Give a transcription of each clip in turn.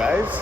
guys.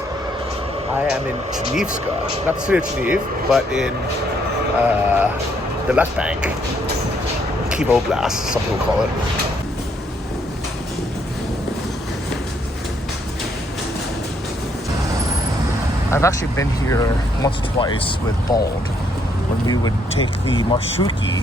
I am in Genevska, not the city of Geneva, but in the left bank, Kiev Oblast, some people call it. I've actually been here once or twice with Bald when we would take the marshruki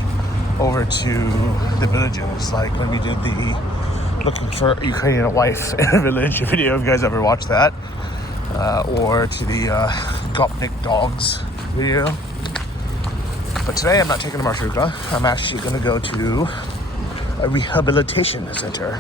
over to the villages, like when we did the looking for a Ukrainian wife in a village video, if you guys ever watched that, or to the Gopnik dogs video. But today I'm not taking a marshruka. I'm actually going to go to a rehabilitation center.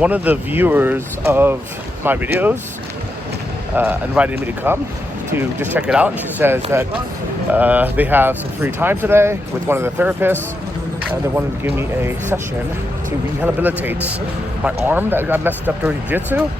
One of the viewers of my videos invited me to come to just check it out, and she says that they have some free time today with one of the therapists, and they wanted to give me a session to rehabilitate my arm that got messed up during jiu-jitsu,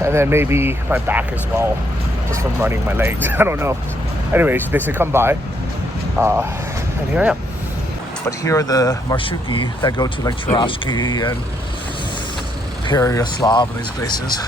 and then maybe my back as well, just from running my legs. I don't know. Anyways, they said come by, and here I am. But here are the marshruki that go to like Cherasky and Pereyaslav and these places.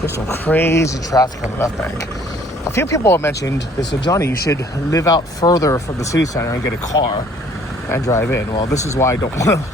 There's some crazy traffic on the left bank. A few people have mentioned, they said, Johnny, you should live out further from the city center and get a car and drive in. Well, this is why I don't want to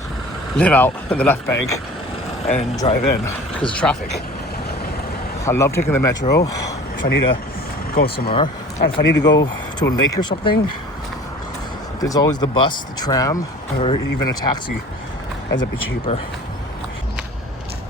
live out in the left bank and drive in, because of traffic. I love taking the metro if I need to go somewhere. And if I need to go to a lake or something, there's always the bus, the tram, or even a taxi. Ends up being cheaper.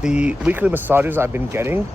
The weekly massages I've been getting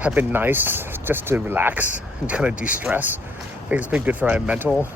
have been nice just to relax and kind of de-stress. I think it's been good for my mental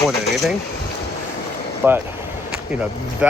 more than anything. But, you know,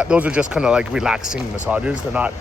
those are just kind of like relaxing massages. They're not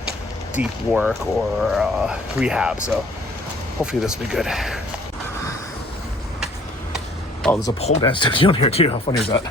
deep work or rehab. So hopefully this will be good. Oh, there's a pole dance studio in here too. How funny is that?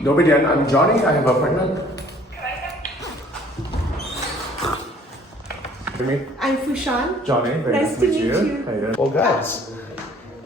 Dobidian, I'm Johnny. I have an appointment. I'm Fushan. Johnny, very nice to meet you. How you doing? Well, guys,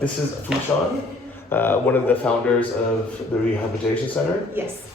this is Fushan, one of the founders of the rehabilitation center. Yes.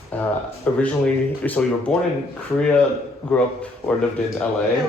Originally, so you were born in Korea, grew up or lived in LA,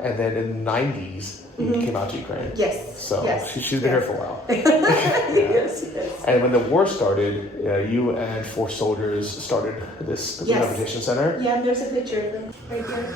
and then in the 90s, you came out to Ukraine. Yes. So yes. she's been here for a while. Yes. And when the war started, you and 4 soldiers started this rehabilitation center. Yeah, there's a picture of them right there.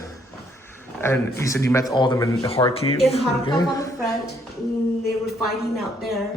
And you said you met all of them in Kharkiv? In Kharkiv on the front. They were fighting out there.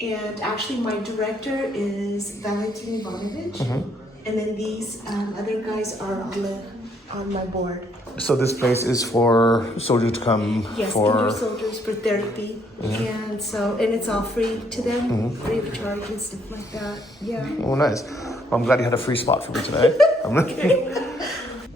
And actually my director is Valentin Ivanovich. And then these other guys are on my board. So this place is for soldiers to come for soldiers for therapy. And it's all free to them, free of charge and stuff like that. Yeah. Oh, nice. Well, I'm glad you had a free spot for me today.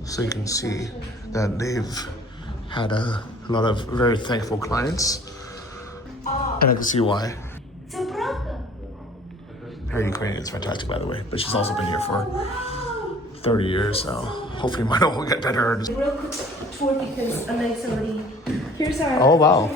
So you can see that they've had a lot of very thankful clients, and I can see why. Her Ukrainian is fantastic, by the way, but she's also been here for 30 years, so hopefully mine will get better. Real quick tour because a nice already. Here's our. Oh wow!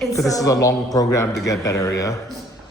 And so this is a long program to get better, yeah.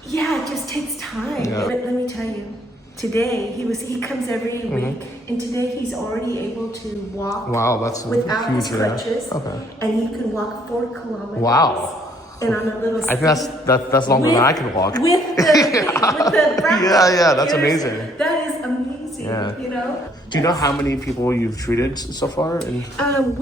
Yeah, it just takes time. Yeah. But let me tell you, today he comes every week, and today he's already able to walk. Wow, that's without huge, his crutches. Okay. And he can walk 4 kilometers. Wow. And on a little. I think that's longer than I can walk. With the bracket. Yeah, that's amazing. That is amazing. Yeah. You know. Do you know how many people you've treated so far?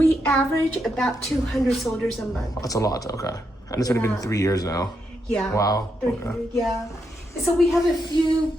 We average about 200 soldiers a month. That's a lot. Okay, and it's only been 3 years now. Yeah. Wow. 300. Okay. Yeah. So we have a few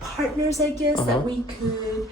partners, I guess, that we could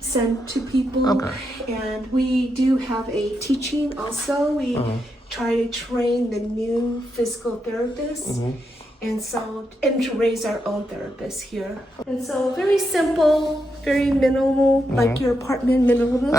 send to people. Okay. And we do have a teaching also. We try to train the new physical therapists. And to raise our own therapists here. And so very simple, very minimal, like your apartment minimalist.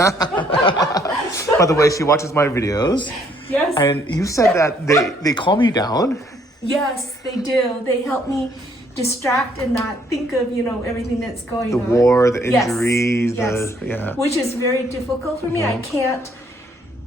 By the way, she watches my videos. Yes. And you said that they calm you down. Yes, they do. They help me distract and not think of, everything that's going on. The war, the injuries, yes. Which is very difficult for me. I can't,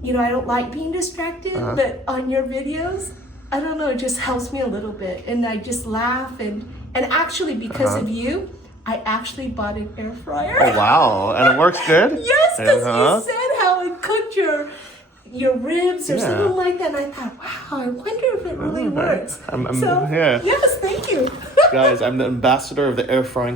I don't like being distracted, but on your videos, I don't know, it just helps me a little bit. And I just laugh and actually because of you, I actually bought an air fryer. Oh, wow. And it works good? Yes, because Uh-huh. you said how it cooked your ribs or Yeah. something like that. And I thought, wow, I wonder if it really works. Yeah. Yes, thank you. Guys, I'm the ambassador of the air frying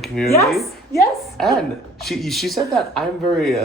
community. Yes. And she said that I'm very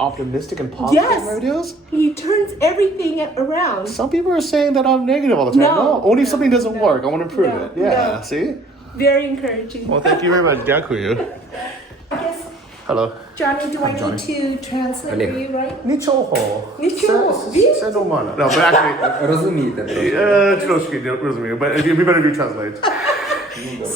optimistic and positive Yes. in my videos. He turns everything around. Some people are saying that I'm negative all the time. No. Only if something doesn't work. I want to improve No. it. Yeah, No. see? Very encouraging. Well, thank you very much. Дякую. Yes. Hello. Johnny, do I need to translate for you, right? Нічого. Нічого. Це нормально. No, but actually, Розумієте трошки. трошки розумію. But it'd be better if you translate.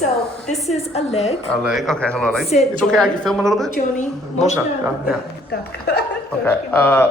So this is a leg. Oleg. Okay, hello, Oleg. Sit, It's okay, I can film a little bit? Johnny, Можно? можно. Yeah. Okay,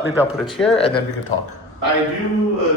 maybe I'll put a chair and then we can talk. I do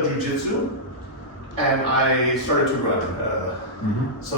jiu-jitsu and I started to run. So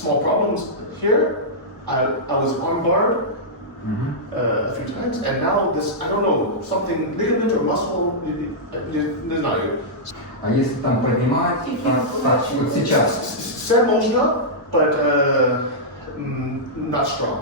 small problems here. I was armbarred a few times and now this, I don't know, something, ligament or muscle, не знаю. А если там поднимать, так, вот сейчас. Все можно, but not strong.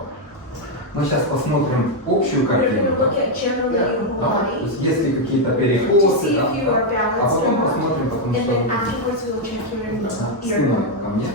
Мы сейчас посмотрим общую We're going картину. to look at generally your То body есть если какие-то to перекосы, see да, if you are да. А balanced or потом not. посмотрим, потому And что then afterwards we'll check your спиной ко мне.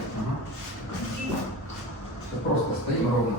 Все просто, стоим ровно.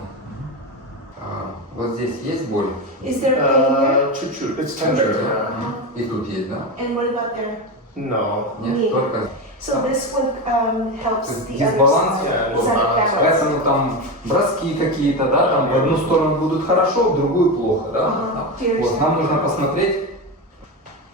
Вот здесь есть боль? Is there pain here? Чуть-чуть. It's tender. И тут есть, да? And what about there? No. Нет, Нет. только. So this one helps the other Дисбаланс. side. Yeah, Balance. Поэтому там броски какие-то, да, там в одну сторону будут хорошо, в другую плохо, да? Ага. Вот, нам нужно посмотреть,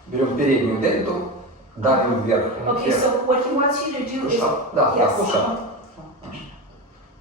берем переднюю дельту, давим вверх. Okay, вверх. so what he wants you to do is Пушап, да, yes. пушап.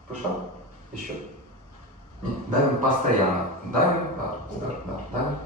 Пушап, еще. Давим постоянно, давим, давим.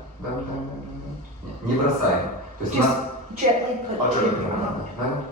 Не бросаем. То есть Just нас gently put Gently. давим.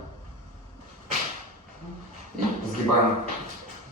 И сгибаем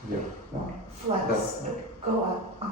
вверх. Да. flex. Да. Go up.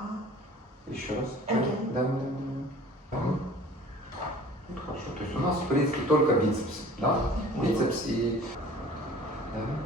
Еще раз. Again. Давим. Вот хорошо. То есть у нас в принципе только бицепс, да? Бицепс и давим.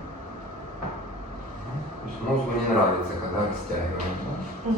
То есть мозгу не нравится, когда растягиваем, да?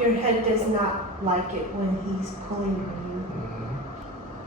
Your head does not like it when he's pulling on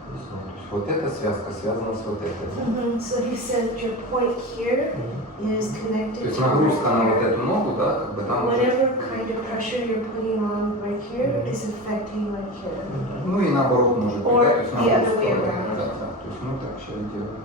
То есть вот эта связка связана с вот этой. Да? you. So he said your point here is То connected есть to нагрузка на вот here. эту ногу, да, как бы там уже. Whatever kind of pressure you're putting on right here is affecting right here. Ну и наоборот может быть, Or да, то есть the на other одну way сторону. around. Да. То есть мы так сейчас делаем.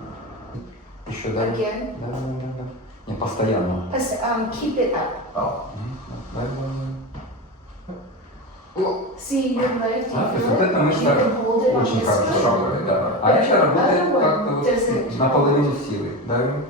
Еще да. Again. Да. Не постоянно. Keep it up. Да. О, See your leg, do да, то you есть feel вот it? эта You мышца can hold it on очень this хорошо one. работает, да. А это работает как-то вот наполовину силы. Давим.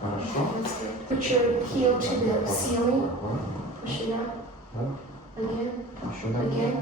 Хорошо. That's good. Put your heel to the ceiling. Push it up. Да. Again. Еще да. Again.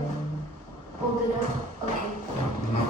Hold it up. Okay.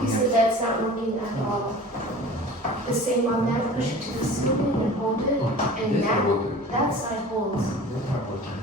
He said that's not working at all. The same on that. Push it to the ceiling and hold it. And Здесь работает. that side holds. Здесь работает.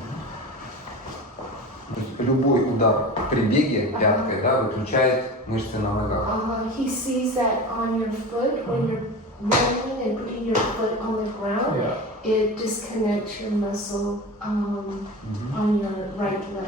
То есть любой удар при беге пяткой, да, выключает мышцы на ногах. He sees that on your foot when you're rolling and putting your foot on the ground. Yeah. It disconnects your muscle on your right leg.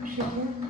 Push it in.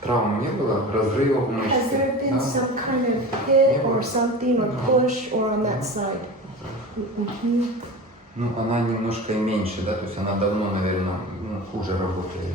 Травм не было, разрывов мышц. Has there been да? some kind of hit or something or push or on that side? Ну, она немножко меньше, да, то есть она давно, наверное, хуже работает.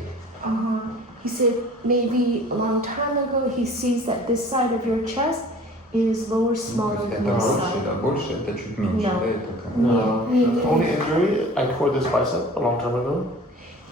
He said maybe a long time ago he sees that this side of your chest is lower, То smaller есть than это this больше, side. да, больше, это чуть меньше, No. да, это как... No. The only injury, I tore this bicep a long time ago.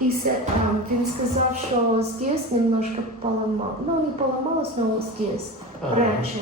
He said, він сказав, що здесь немножко поломал, ну не поломалось, но здесь, раньше.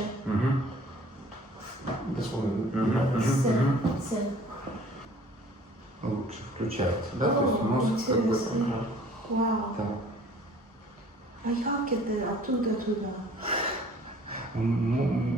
This one. Це. Лучше включается, да, то есть мозг как бы... Интересно. Вау. Так. А як это оттуда?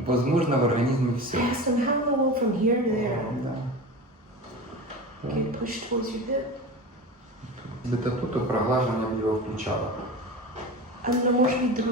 Возможно, в организме все. Ask him how long from here to there. Да. Okay, push towards your hip. Это тут проглаживание его включало. А может быть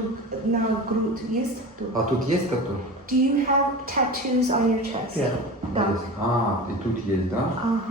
на грудь есть тату? А тут есть тату? Do you have tattoos on your chest? Yeah. Да. Здесь. А, и тут есть, да? Ага.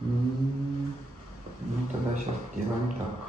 Ну, тогда сейчас делаем так.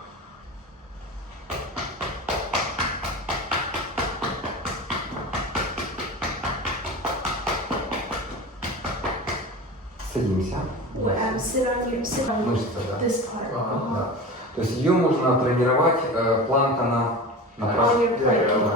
Садимся. Sit on Мышца, да. this part. Да. То есть ее можно тренировать планка на On правой. your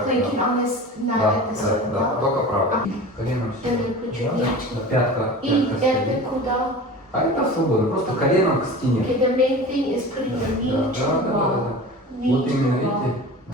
planking on this mat Да, at this да, level. да, только правой. Коленом Then you put your knee to. Пятка И стоит. это куда? А это свободно, просто коленом к стене. Okay, the main thing is putting your knee to the wall. Knee Вот to именно, the wall.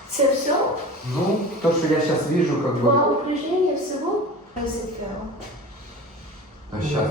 видите? Все? Ну, то, что я сейчас вижу, как бы... Два упражнения всего? How does it feel? А сейчас.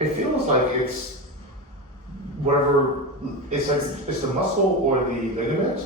It feels like it's whatever. It's like it's the muscle or the ligament.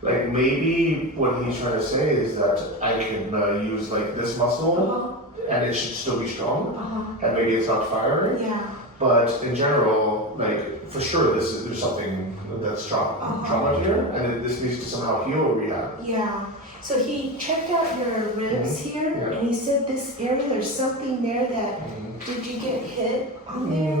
Like maybe what he's trying to say is that I can use like this muscle and it should still be strong, and maybe it's not firing. Yeah. But in general, like for sure, there's something that's trauma here, and this needs to somehow heal or rehab. Yeah. So he checked out your ribs here, Yeah. and he said this area, there's something there that, did you get hit on there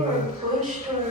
or pushed or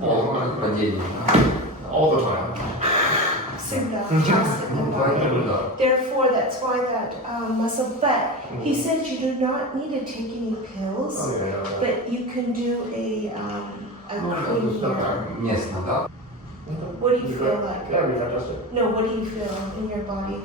Падение. All the time. всегда, часто? Therefore, that's why that muscle, but he said you do not need to take any pills, Oh yeah. but you can do a clean here. Местно, да? What do you feel like? Yeah, we fantastic. No, what do you feel in your body?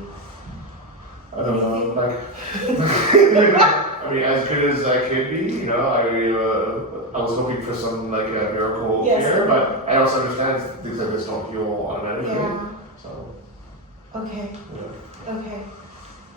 I don't know, like, I mean, as good as I could be, you know, I was hoping for some, like, a miracle Yes. here, but I also understand things like this don't heal automatically, Yeah. so, Okay, yeah.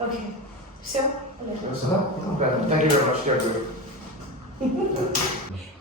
okay. Все? Thank you very much, дякую.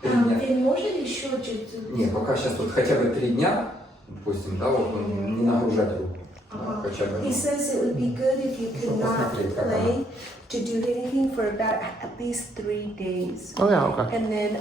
Теперь можно еще чуть-чуть? Нет, пока сейчас вот хотя бы 3 дня, допустим, да, вот не нагружать руку. Хотя бы. He says it would be good if you could not play to do anything for about at least 3 days. Oh yeah, okay. And then,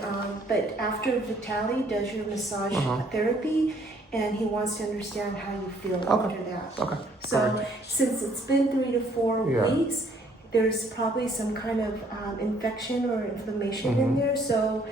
but after Vitaly does your massage therapy, and he wants to understand how you feel after that. Okay. So Perfect. since it's been 3 to 4 Yeah. weeks, there's probably some kind of infection or inflammation in there. So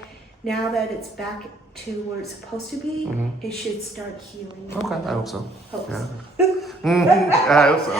now that it's back to where it's supposed to be, it should start healing. Okay, I hope so. Hope Yeah. so. I hope so.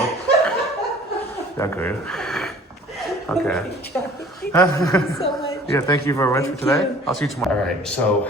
Дякую. Okay. Thank you so much. Yeah, thank you very much for today. you. I'll see you tomorrow. All right, so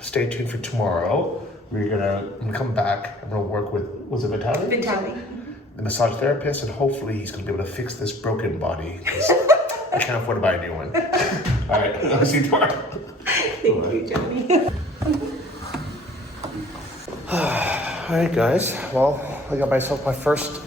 stay tuned for tomorrow. I'm gonna come back. I'm gonna work with, was it Vitaly? Vitaly. The massage therapist, and hopefully he's gonna be able to fix this broken body, 'cause I can't afford to buy a new one. All right, I'll see you tomorrow. Thank you, Johnny. All right, guys. Well, I got myself my first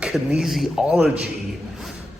kinesiology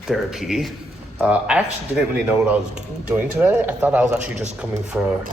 therapy. I actually didn't really know what I was doing today. I thought I was actually just coming for,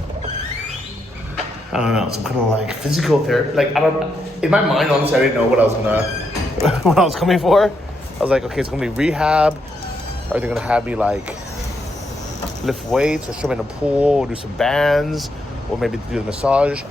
I don't know, some kind of like physical therapy. Like, in my mind, honestly, I didn't know what I was what I was coming for. I was like, okay, it's gonna be rehab. Are they gonna have me like lift weights or swim in a pool or do some bands or maybe do the massage?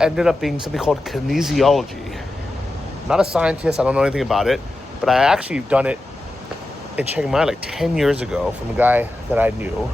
Ended up being something called kinesiology. Not a scientist, I don't know anything about it, but I actually done it in Chiang Mai like 10 years ago from a guy that I knew.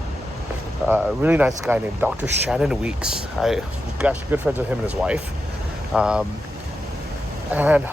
A really nice guy named Dr. Shannon Weeks. I was actually good friends with him and his wife. And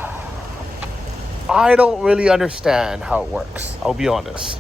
I don't really understand how it works, I'll be honest.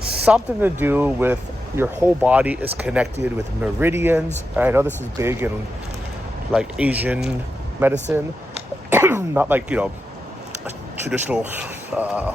Something to do with your whole body is connected with meridians. I know this is big in like Asian medicine, not like, you know, traditional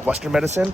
Western medicine.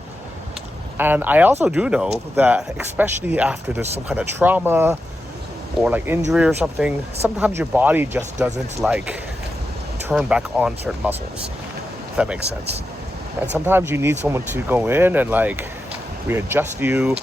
And I also do know that, especially after there's some kind of trauma or like injury or something, sometimes your body just doesn't like turn back on certain muscles, if that makes sense. And sometimes you need someone to go in and like readjust you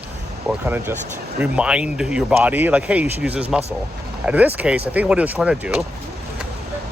or kind of just remind your body like, hey, you should use this muscle. And in this case, I think what he was trying to do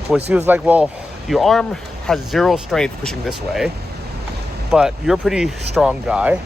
was he was like, well, your arm has zero strength pushing this way, but you're a pretty strong guy.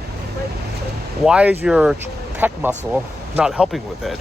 Why is your pec muscle not helping with it?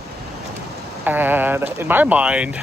And in my mind,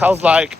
I was like,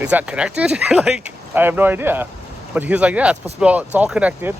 is that connected? Like, I have no idea. But he was like, yeah, it's supposed to be it's all connected.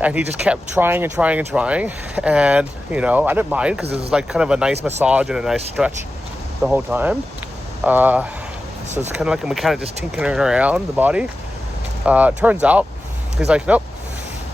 And he just kept trying and trying and trying. And, you know, I didn't mind because it was like kind of a nice massage and a nice stretch the whole time. So it's kind of like I'm kind of just tinkering around the body. Turns out, he's like, nope,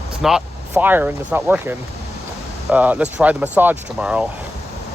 it's not firing, it's not working. Let's try the massage tomorrow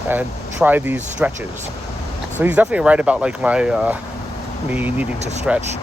and try these stretches. So he's definitely right about like my me needing to stretch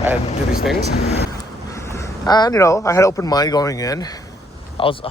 and do these things. And, you know, I had an open mind going in. I was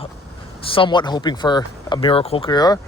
somewhat hoping for a miracle cure,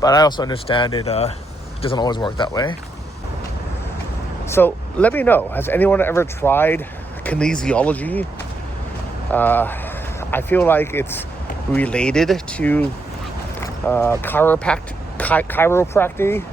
but I also understand it doesn't always work that way. So let me know, has anyone ever tried kinesiology? I feel like it's related to chiropractic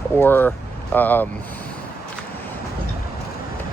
or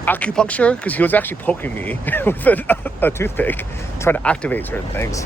acupuncture, because he was actually poking me with a toothpick trying to activate certain things.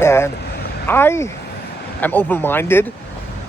And I am open-minded,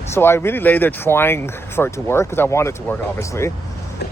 so I really lay there trying for it to work because I want it to work, obviously.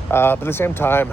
But at the same time,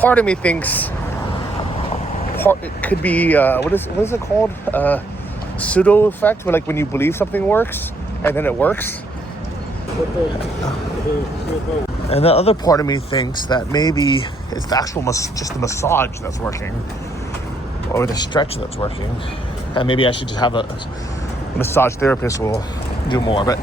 part of me thinks it could be what is it called? Pseudo effect, where like when you believe something works and then it works. And the other part of me thinks that maybe it's the actual just the massage that's working, or the stretch that's working, and maybe I should just have a massage therapist who will do more. But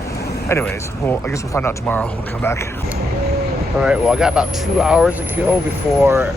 anyways, well, I guess we'll find out tomorrow. We'll come back. All right, well, I got about 2 hours to kill before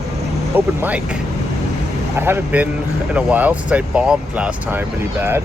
open mic. I haven't been in a while since I bombed last time really bad.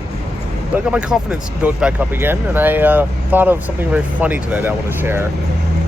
But I got my confidence built back up again, and I thought of something very funny today that I want to share.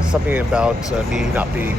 Something about me not being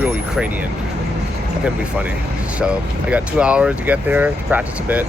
real Ukrainian. I think it'll be funny. So I got 2 hours to get there, to practice a bit,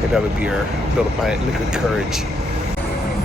maybe have a beer, build up my liquid courage.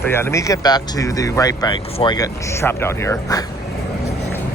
But yeah, let me get back to the right bank before I get trapped out here.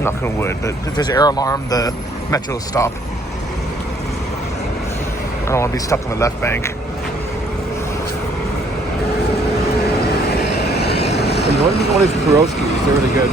Knock on wood, but if there's an air alarm, the metro will stop. I don't want to be stuck on the left bank. And you want to get one of these pierogies, they're really good.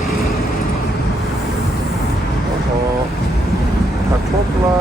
Kartofla.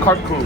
Kartku.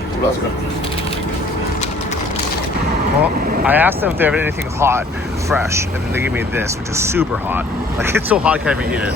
Well, I asked them if they have anything hot, fresh, and then they gave me this, which is super hot. Like, it's so hot I can't even eat it.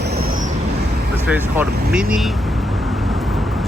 This place is called a mini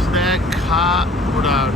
snack hot. What that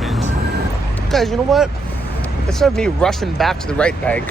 means. Guys, you know what? Instead of me rushing back to the right bank,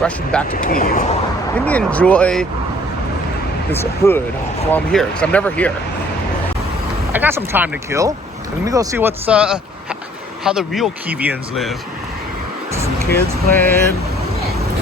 rushing back to Kyiv, let me enjoy this hood while I'm here, because I'm never here. I got some time to kill. Let me go see what's how the real Kyivians live. Some kids playing.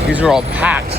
These are all packed.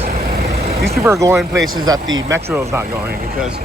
These people are going places that the metro is not going, because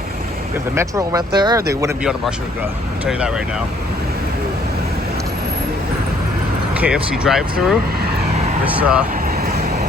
if the metro went there, they wouldn't be on a Marshuka. I'll tell you that right now. KFC drive-through.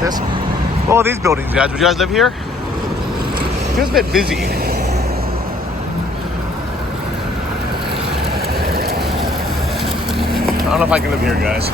This. Oh, these buildings, guys. Would you guys live here? It feels a bit busy. I don't know if I can live here, guys.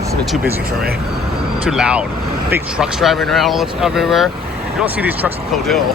It's a bit too busy for me. Too loud. Big trucks driving around everywhere. You don't see these trucks in Cold Hill.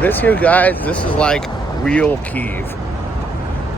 This here, guys, this is like real Kyiv.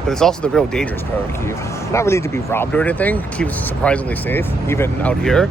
But it's also the real dangerous part of Kyiv. Not really to be robbed or anything. Kyiv is surprisingly safe, even out here.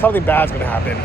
Something bad's gonna happen.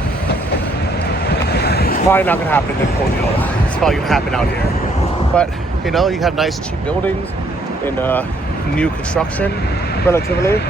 It's probably not gonna happen in Cold Hill. It's probably gonna happen out here. But, you know, you have nice cheap buildings in new construction, relatively.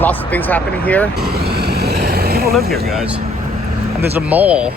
Lots of things happening here. People live here, guys. And there's a mall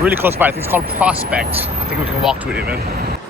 really close by. I think it's called Prospect. I think we can walk to it even.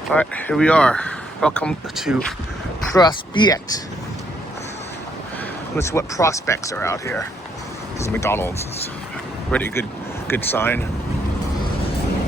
All right, here we are. Welcome to Prospect. Let's see what prospects are out here. This is McDonald's. It's really good sign.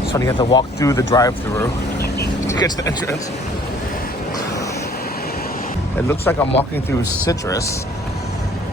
So you have to walk through the drive-through to get to the entrance. It looks like I'm walking through Citrus,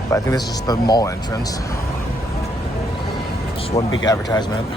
but I think this is just the mall entrance. Just one big advertisement.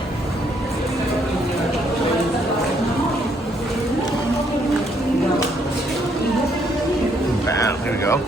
Bam, here we go.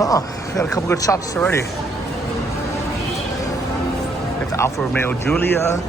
Oh, got a couple good shops already. It's Alfa Romeo Giulia.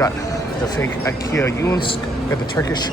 Got the fake IKEA Yuns, got the Turkish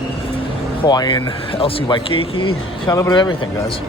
Hawaiian LCY keiki. Got a little bit of everything, guys.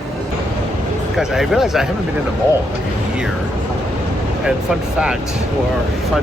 Guys, I realized I haven't been in the mall in like a year. And fun fact, or fun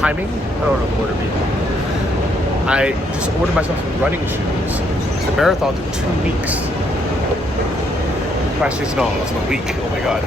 timing, I don't know what it would be. I just ordered myself some running shoes. The marathon's in 2 weeks. Actually, no, it's in a week. Oh my god.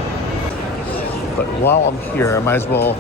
But while I'm here, I might as well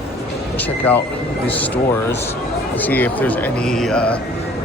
check out these stores to see if there's any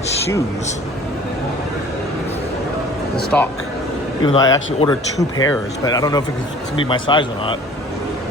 shoes in stock. Even though I actually ordered 2 pairs, but I don't know if it's gonna be my size or not.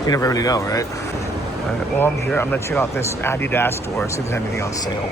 You never really know, right? Alright, while I'm here, I'm gonna check out this Adidas store, see if there's anything on sale.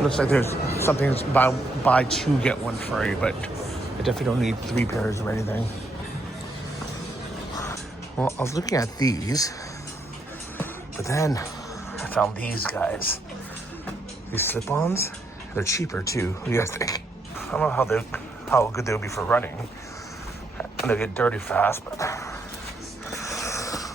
Looks like there's something buy 2 get 1 free, but I definitely don't need 3 pairs or anything. Well, I was looking at these, but then I found these guys. These slip-ons, they're cheaper too. What do you guys think? I don't know how good they would be for running. And they get dirty fast, but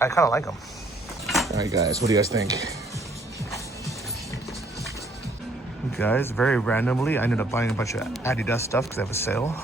I kind of like them. All right, guys, what do you guys think? Guys, very randomly, I ended up buying a bunch of Adidas stuff because they have a sale.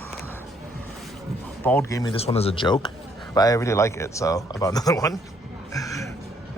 Bald gave me this one as a joke, but I really like it, so I bought another one.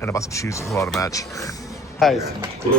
And I bought some shoes as well to match. Guys,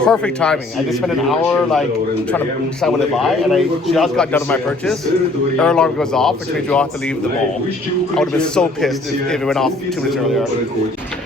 perfect timing. I just spent an hour trying to decide what to buy, and I just got done with my purchase. Air alarm goes off, which means you'll have to leave the mall. I would have been so pissed if it went off 2 minutes earlier.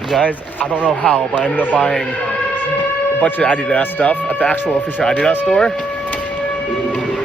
Guys, I don't know how, but I ended up buying a bunch of Adidas stuff at the actual official Adidas store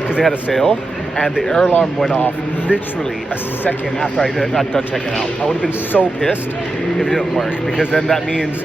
because they had a sale, and the air alarm went off literally a second after I got done checking out. I would have been so pissed if it didn't work, because then that means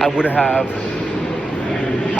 I would have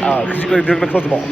because they're going to close the mall.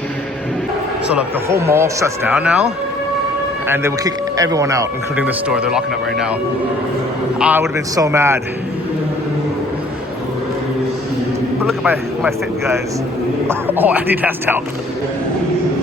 So look, the whole mall shuts down now, and they will kick everyone out, including the store. They're locking up right now. I would have been so mad. But look at my fit, guys. All Adidas out.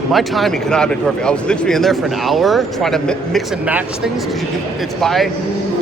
My timing could not have been perfect. I was literally in there for an hour trying to mix and match things, because it's buy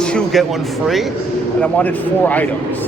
2 get 1 free, and I wanted 4 items.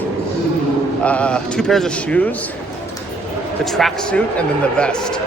2 pairs of shoes, the tracksuit, and then the vest.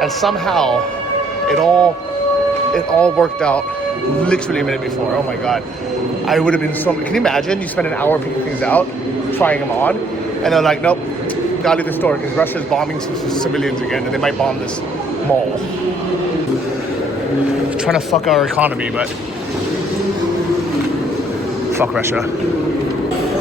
And somehow it all worked out literally a minute before. Oh my god. I would have been so... Can you imagine? You spend an hour picking things out, trying them on, and they're like, nope, gotta leave the store because Russia's bombing some civilians again, and they might bomb this mall. Trying to fuck our economy, but fuck Russia.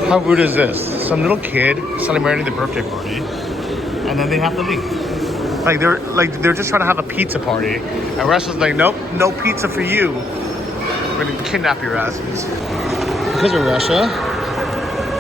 How rude is this? Some little kid celebrating the birthday party, and then they have to leave. They're just trying to have a pizza party, and Russia's like, nope, no pizza for you. We're gonna kidnap your asses. Because of Russia,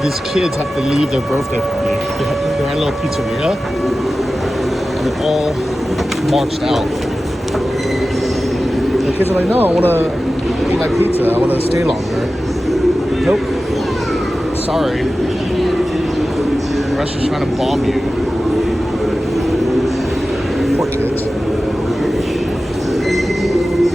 these kids have to leave their birthday party. They're at a little pizzeria, and they're all marched out. The kids are like, no, I want to eat my pizza. I want to stay longer. Nope. Sorry. Russia's trying to bomb you. Poor kids.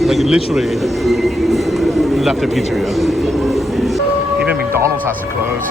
Like, literally left their pizzeria. Even McDonald's has to close.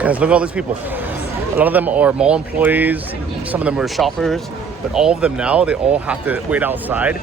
Guys, look at all these people. A lot of them are mall employees, some of them are shoppers, but all of them now, they all have to wait outside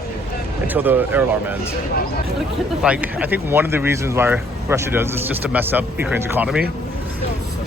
until the air alarm ends. Like, I think one of the reasons why Russia does this is just to mess up Ukraine's economy,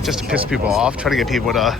just to piss people off, try to get people to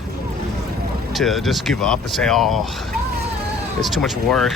just give up and say, oh, it's too much work.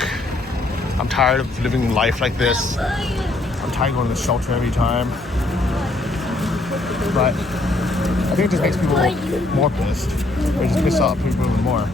I'm tired of living life like this. I'm tired of going to the shelter every time. But I think it just makes people more pissed. Or just piss off people even more.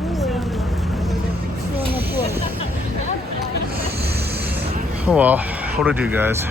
Oh well, what do I do, guys?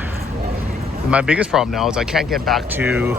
My biggest problem now is I can't get back to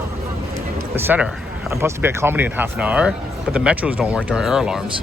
the center. I'm supposed to be at comedy in half an hour, but the metros don't work during air alarms.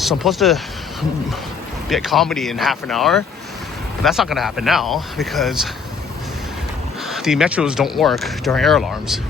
So I'm supposed to be at comedy in half an hour, but that's not going to happen now because the metros don't work during air alarms.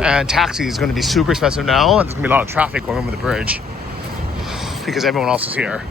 And taxi is going to be super expensive now. And there's going to be a lot of traffic going over the bridge because everyone else is here.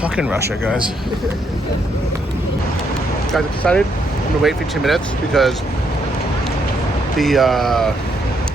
Fucking Russia, guys. Guys, I decided I'm going to wait 15 minutes because the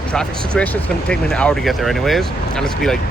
traffic situation is going to take me an hour to get there anyways. And it's going to be like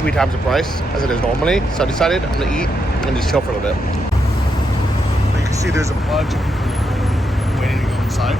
3 times the price as it is normally. So I decided I'm going to eat and just chill for a little bit. You can see there's a bunch of people waiting to go inside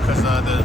because the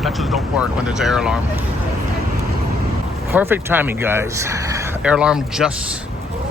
electrics don't work when there's an air alarm. Perfect timing, guys. Air alarm just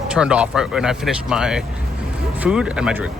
turned off right when I finished my food and my drink.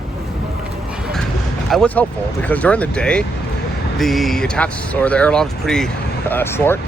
I was hopeful because during the day the attacks or the air alarm is pretty short,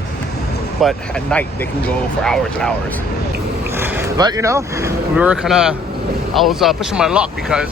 but at night they can go for hours and hours. But you know, we were I was pushing my luck because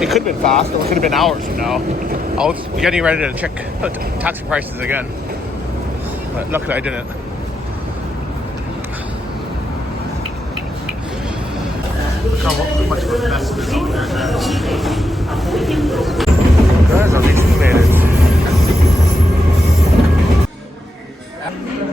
it could have been fast or it could have been hours from now. I was getting ready to check taxi prices again, but luckily I didn't. Look how much of a mess it is out there, guys. Guys, at least we made it.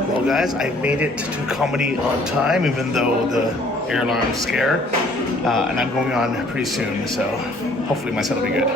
Well, guys, I made it to comedy on time, even though the air alarm scared. And I'm going on pretty soon, so hopefully my set will be good.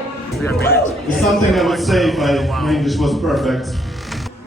It's something I would say if my English was perfect.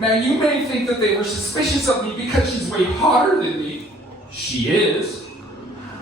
Now, you may think that they were suspicious of me because she's way hotter than me. She is.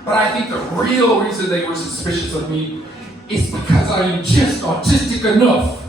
But I think the real reason they were suspicious of me is because I am just autistic enough.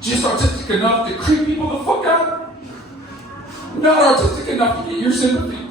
Just autistic enough to creep people the fuck out. Not autistic enough to get your sympathy.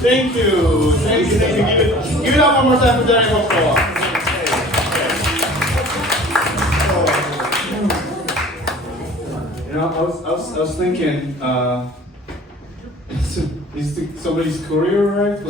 Thank you. Thank you. Give it up one more time for Jerry Hopkins. You know, I was thinking, is somebody's courier arrived?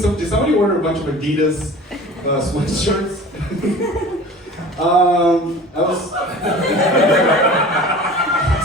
So, did somebody order a bunch of Adidas sweatshirts? I was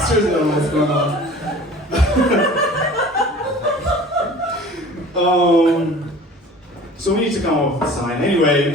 seriously don't know what's going on. So we need to come up with a sign. Anyway,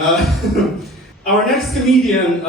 our next comedian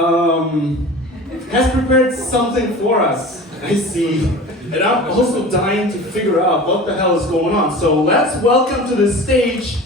has prepared something for us, I see. And I'm also dying to figure out what the hell is going on. So let's welcome to the stage,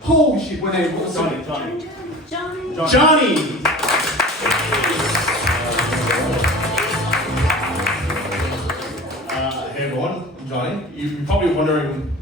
holy shit, what name? Johnny. Hey everyone, I'm Johnny. You're probably wondering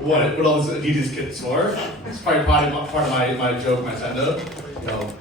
what all this Adidas kits for. It's probably part of my joke, my stand-up, you know,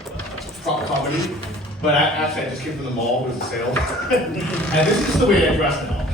comedy. But actually, I just came from the mall. There was a sale, and this is just the way I dress now.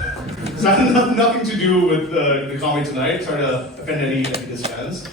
So it has nothing to do with the comedy tonight. Trying to offend any Adidas fans.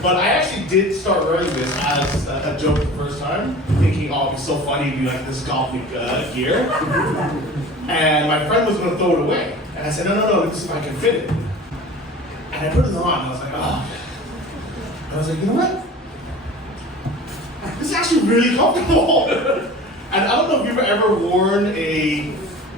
But I actually did start wearing this as a joke the first time, thinking, oh, it'd be so funny to be like this gothic gear. And my friend was going to throw it away. And I said, no, this is if I can fit it. And I put it on, and I was like, oh. And I was like, you know what? This is actually really comfortable. And I don't know if you've ever worn a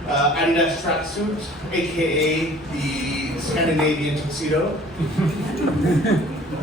Adidas tracksuit, aka the Scandinavian tuxedo.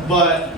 But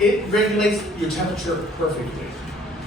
it regulates your temperature perfectly.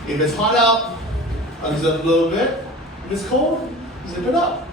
If it's hot out, unzip a little bit. If it's cold, zip it up.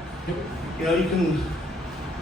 You know, you can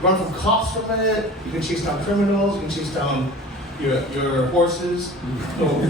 run from cops from it, you can chase down criminals, you can chase down your horses,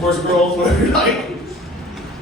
horse girls, whatever you like.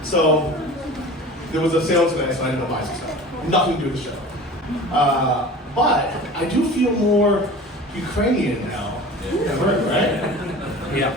So, there was a sale today, so I ended up buying some stuff. Nothing to do with the show. But I do feel more Ukrainian now. Yeah. Right? Yeah.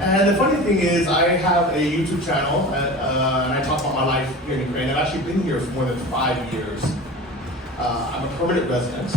And the funny thing is, I have a YouTube channel, and I talk about my life here in Ukraine. I've actually been here for more than 5 years. I'm a permanent resident,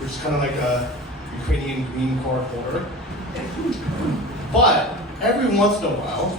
which is kind of like a Ukrainian green card holder. But every once in a while,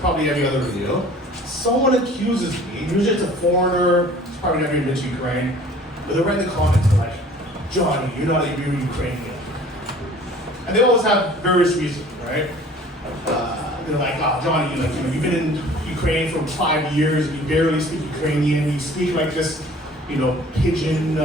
probably every other video, someone accuses me, usually it's a foreigner, it's probably never even been to Ukraine, but they're writing the comments like, Johnny, you're not a real Ukrainian. And they always have various reasons, right? They're like, oh, Johnny, you've been in Ukraine for 5 years, you barely speak Ukrainian, you speak like this pigeon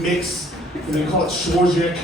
mix, and they call it shorjik.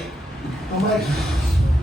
I'm like,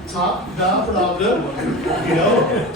top, da, pravda.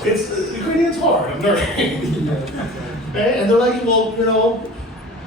It's Ukrainian's hard. I'm learning. Okay? And they're like, well,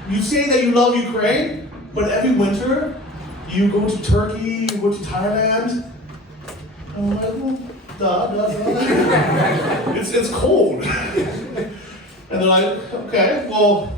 you say that you love Ukraine, but every winter you go to Turkey, you go to Thailand. I'm like, well, da. It's cold. And they're like, okay, well,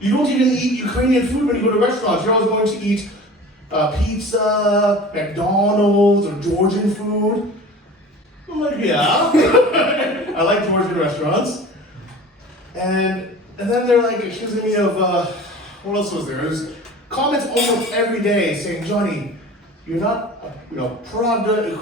you don't even eat Ukrainian food when you go to restaurants. You're always going to eat pizza, McDonald's, or Georgian food. I'm like, yeah. I like Georgian restaurants. And then they're like accusing me of, what else was there? There's comments almost every day saying, Johnny, you're not, Pravda,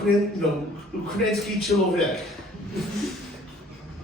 Ukrainsky Chilovik.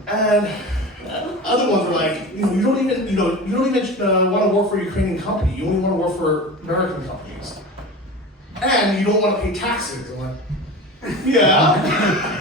And other ones are like, you don't even want to work for a Ukrainian company. You only want to work for American companies. And you don't want to pay taxes. I'm like, yeah.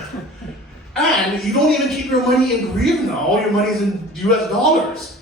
And you don't even keep your money in hryvnia. All your money's in US dollars.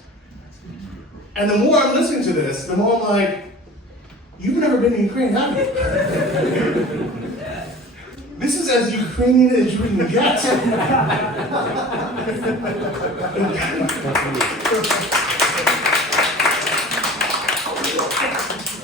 And the more I'm listening to this, the more I'm like, you've never been to Ukraine, have you? This is as Ukrainian as you can get.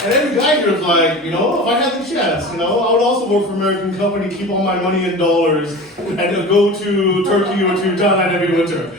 And every guy here is like, if I had the chance, I would also work for an American company, keep all my money in dollars, and go to Turkey or to Thailand every winter.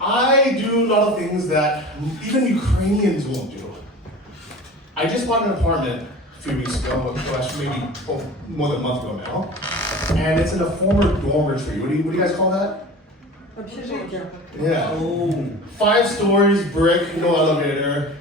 I do a lot of things that even Ukrainians won't do. I just bought an apartment a few weeks ago, actually maybe more than a month ago now, and it's in a former dormitory. What do you guys call that? Yeah. 5 stories, brick, no elevator.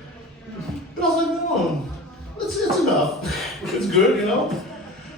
And I was like, no, it's enough. It's good,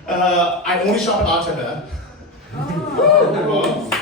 I only shop at Thailand.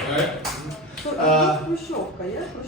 Right?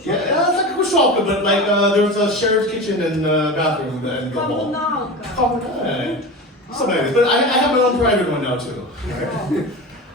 Yeah, it's like a shop, but like there's a shared kitchen and bathroom and the hall. Something like this. But I have my own private one now too. Right?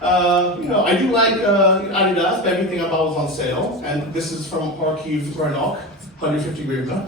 I do like Adidas, but everything I bought was on sale. And this is from Kharkiv, Ranok, 150 hryvnia.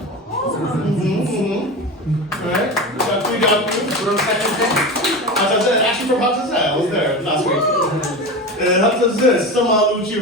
Alright? Actually from Hatazé, I was there last week. Hatazé, sama luci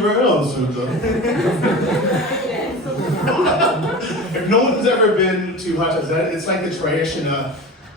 If no one's ever been to Hatazé, it's like the tradition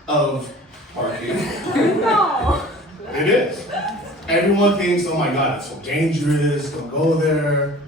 of Kharkiv. No! It is. Everyone thinks, oh my God, it's so dangerous, don't go there.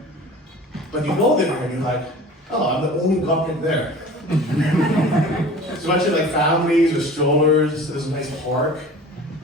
But you go there and you're like, oh, I'm the only government there. There's a bunch of families with strollers, there's a nice park.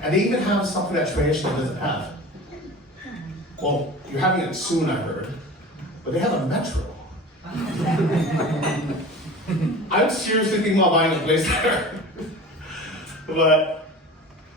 And they even have something that tradition doesn't have. Well, you're having it soon, I heard. But they have a metro. I'm seriously thinking about buying a place there. But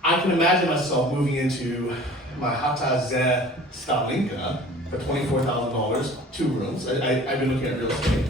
I can imagine myself moving into my Hatazé Stalinka for $24,000, 2 rooms. I've been looking at real estate,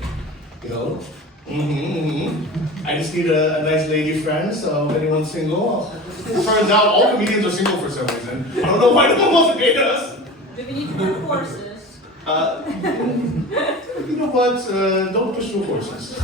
I just need a nice lady friend, so if anyone's single, turns out all comedians are single for some reason. I don't know why no one wants to date us. Do we need to do courses? You know what? Don't push your horses.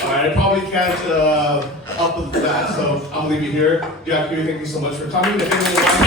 Alright, I probably can't up with that, so I'm gonna leave you here. Jackie, thank you so much for coming. If anyone wants,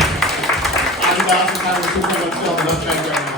I'm about to have a cool time on the left hand right now.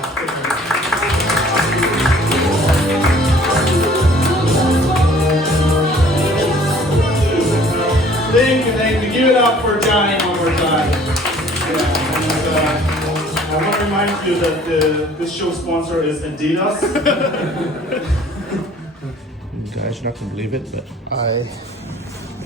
Thank you. Give it up for Johnny one more time. I want to remind you that this show sponsor is Adidas. You guys are not going to believe it, but I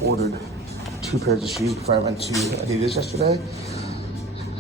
ordered 2 pairs of shoes before I went to Adidas yesterday.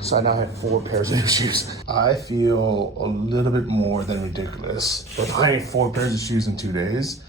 So I now have 4 pairs of shoes. I feel a little bit more than ridiculous for buying 4 pairs of shoes in 2 days.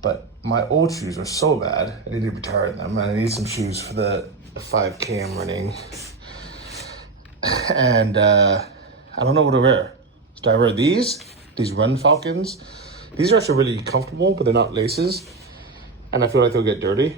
But my old shoes are so bad, I need to retire them. And I need some shoes for the 5K I'm running. And I don't know what to wear. So I wear these Run Falcons. These are actually really comfortable, but they're not laces. And I feel like they'll get dirty.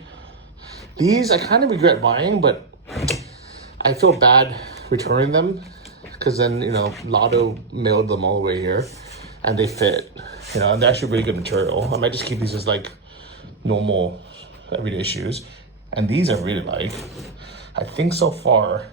These I kind of regret buying, but I feel bad returning them. Because then, Lotto mailed them all the way here. and they fit, you know, and they're actually really good material. I might just keep these as like normal everyday shoes. And these I really like. I think so far,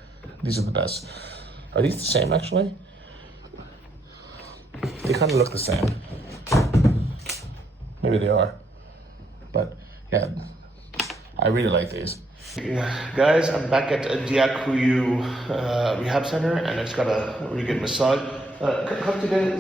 these are the best. Are these the same actually? They kind of look the same. Maybe they are. But yeah, I really like these. Guys, I'm back at Diakuyu Rehab Center and I just got a really good massage. Come today,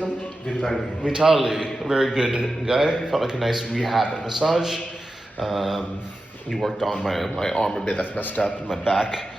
Vitali, a very good guy. Felt like a nice rehab massage. He worked on my arm a bit that's messed up and my back.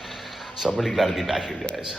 So I'm really glad to be back here, guys.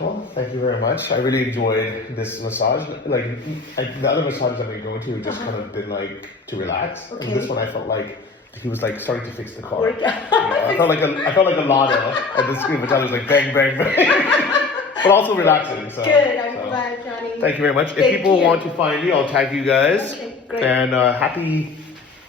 Well, thank you very much. I really enjoyed this massage. Like the other massages I've been going to have just kind of been like to relax. Okay. And this one I felt like he was like starting to fix the car. I felt like a lotto at this screen, which I was like bang, bang, bang. But also relaxing. So, Good, I'm glad, Johnny. Thank you very much. If Thank people you. want to find you, I'll tag you guys. Okay, great. And happy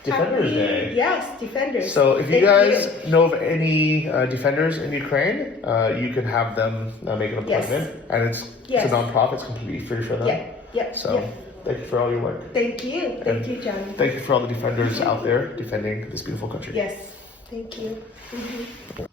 Defenders Day. Yes, Defenders. So if you Thank guys know of any defenders in Ukraine, you can have them make an appointment. And it's a non-profit, it's completely free for them. So thank you for all your work. Thank you. Thank you, Johnny. Thank you for all the defenders out there defending this beautiful country. Yes, thank you. Mm-hmm.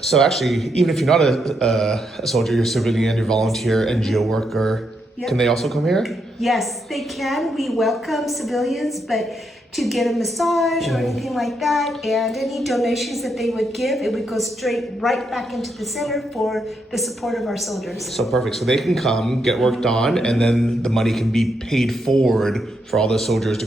So actually, even if you're not a soldier, you're a civilian, you're a volunteer, NGO worker, can they also come here? Yes, they can. We welcome civilians, but to get a massage or anything like that, and any donations that they would give, it would go straight right back into the center for the support of our soldiers. So perfect. So they can come, get worked on, and then the money can be paid forward for all the soldiers to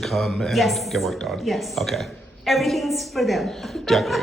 come and get worked on. Yes. Okay. Everything's for them. Exactly.